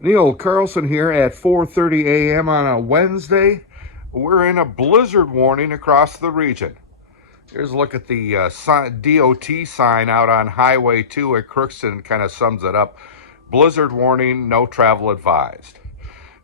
Neil Carlson here at 4:30 a.m. on a Wednesday. We're in a blizzard warning across the region. Here's a look at the DOT sign out on Highway 2 at Crookston. Kind of sums it up. Blizzard warning, no travel advised.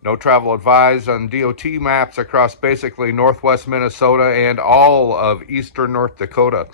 No travel advised on DOT maps across basically northwest Minnesota and all of eastern North Dakota.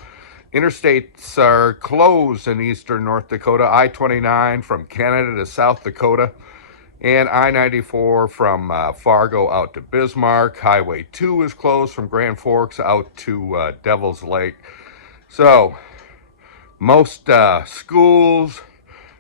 Interstates are closed in eastern North Dakota. I-29 from Canada to South Dakota, and I-94 from Fargo out to Bismarck. Highway 2 is closed from Grand Forks out to Devil's Lake. So most schools,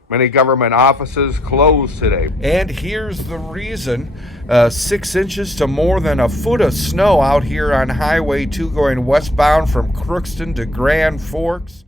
many government offices closed today. And here's the reason. 6 inches to more than a foot of snow out here on Highway 2 going westbound from Crookston to Grand Forks.